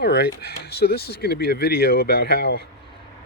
Alright, so this is going to be a video about how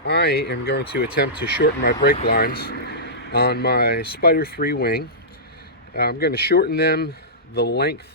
I am going to attempt to shorten my brake lines on my Spyder 3 wing. I'm going to shorten them the length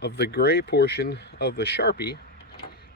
of the gray portion of the Sharpie.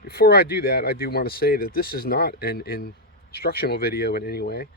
Before I do that, I do want to say that this is not an instructional video in any way.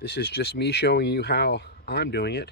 This is just me showing you how I'm doing it.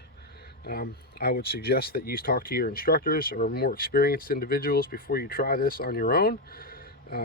I would suggest that you talk to your instructors or more experienced individuals before you try this on your own.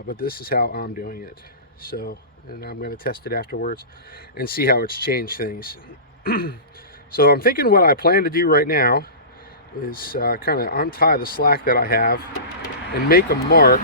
But this is how I'm doing it. So, and I'm going to test it afterwards and see how it's changed things. So I'm thinking what I plan to do right now is kind of untie the slack that I have and make a mark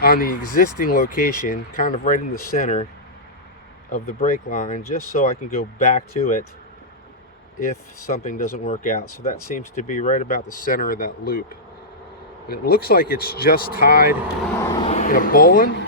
on the existing location, kind of right in the center of the brake line, just so I can go back to it if something doesn't work out. So that seems to be right about the center of that loop. And it looks like it's just tied in a bowline.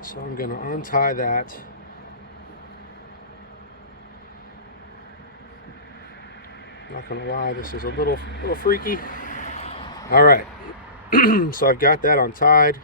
So I'm going to untie that. Not going to lie, this is a little freaky. All right, so I've got that untied.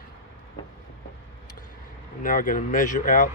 I'm now going to measure out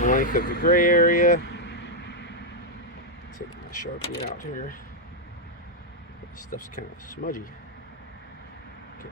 the length of the gray area. Take my Sharpie out here. This stuff's kind of smudgy. Okay.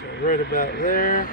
So right about there,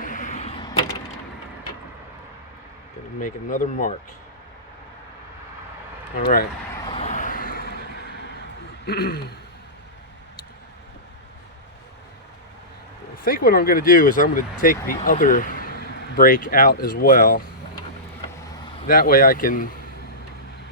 gonna make another mark. All right. I think what I'm going to do is I'm going to take the other brake out as well. That way I can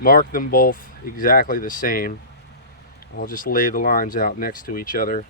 mark them both exactly the same. I'll just lay the lines out next to each other.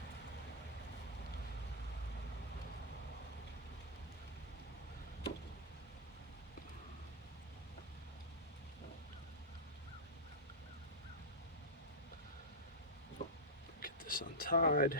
Get this untied.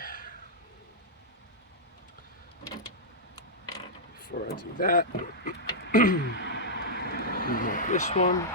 Before I do that, mark this one.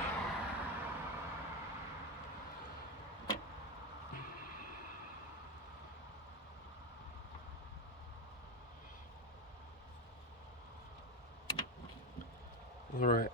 All right.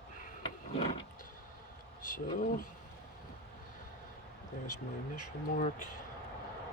So there's my initial mark.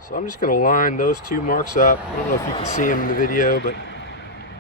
So I'm just going to line those two marks up. I don't know if you can see them in the video, but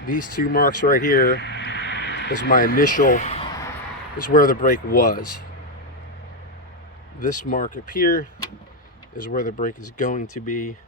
these two marks right here is my initial, is where the brake was. This mark up here is where the brake is going to be.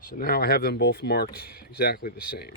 So now I have them both marked exactly the same.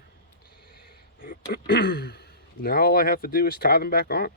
Now all I have to do is tie them back on.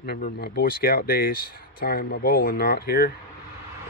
Remember my Boy Scout days, tying my bowline knot here.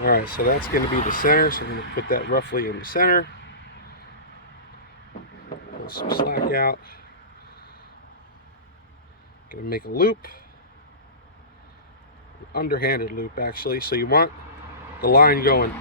All right, so that's going to be the center, so I'm going to put that roughly in the center. Pull some slack out. Going to make a loop, an underhanded loop actually. So you want the line going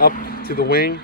up to the wing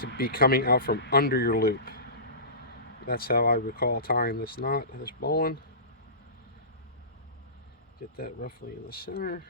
to be coming out from under your loop. That's how I recall tying this knot, this bowline. Get that roughly in the center.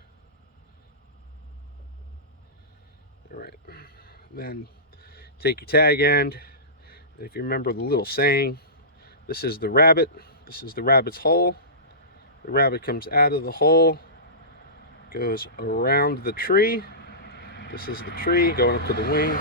All right, then take your tag end. If you remember the little saying, this is the rabbit, this is the rabbit's hole. The rabbit comes out of the hole, goes around the tree. This is the tree going up to the wing.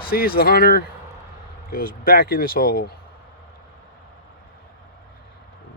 Sees the hunter, goes back in his hole.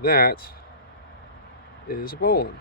That is a bowline.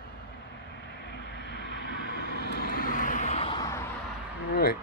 All right.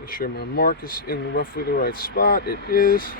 Make sure my mark is in roughly the right spot. It is.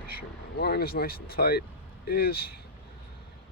Make sure my line is nice and tight. It is.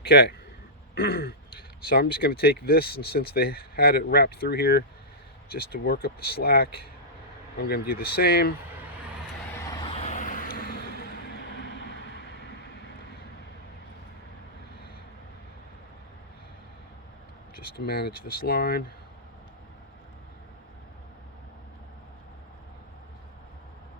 Okay. So I'm just going to take this, and since they had it wrapped through here, just to work up the slack, I'm going to do the same. Just to manage this line.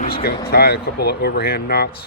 I'm just going to tie a couple of overhand knots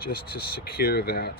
just to secure that.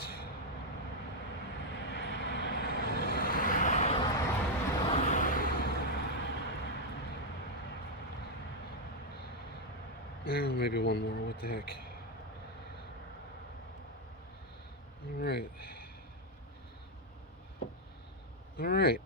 And maybe one more, what the heck. Alright. Alright.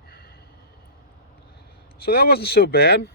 So that wasn't so bad.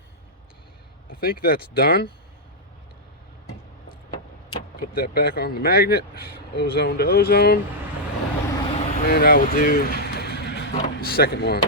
I think that's done. Put that back on the magnet, ozone to ozone, and I will do the second one.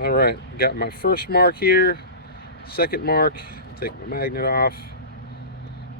Alright, got my first mark here, second mark, take my magnet off,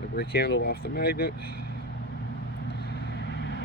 my brake handle off the magnet.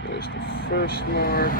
There's the first mark,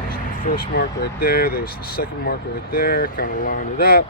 there's the first mark right there, there's the second mark right there, kind of line it up.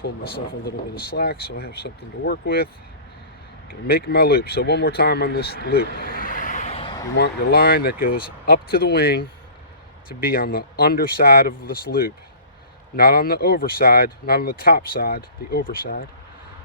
Pulled myself a little bit of slack so I have something to work with. Gonna make my loop. So one more time on this loop. You want your line that goes up to the wing to be on the underside of this loop. Not on the overside, not on the top side, the overside,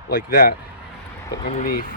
like that, but underneath,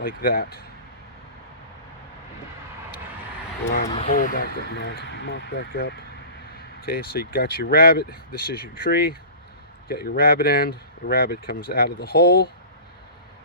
like that. Line the hole back up, mark back up. Okay, so you got your rabbit, this is your tree. Got your rabbit end, the rabbit comes out of the hole,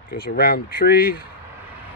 goes around the tree,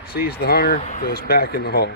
sees the hunter, goes back in the hole.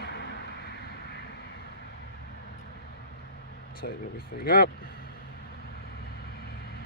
Tighten everything up.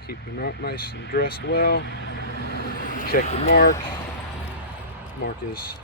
Keep your knot nice and dressed well. Check your mark. Mark is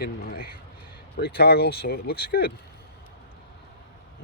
in my brake toggle, so it looks good.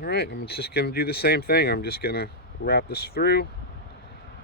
Alright, I'm just going to do the same thing. I'm just going to wrap this through.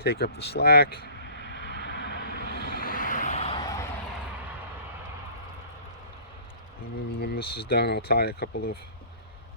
Take up the slack. And then when this is done, I'll tie a couple of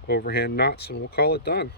overhand knots and we'll call it done.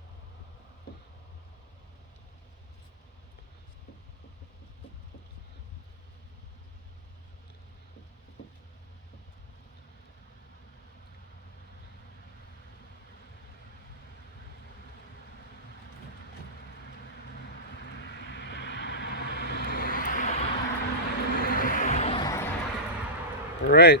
All right.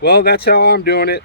Well, that's how I'm doing it.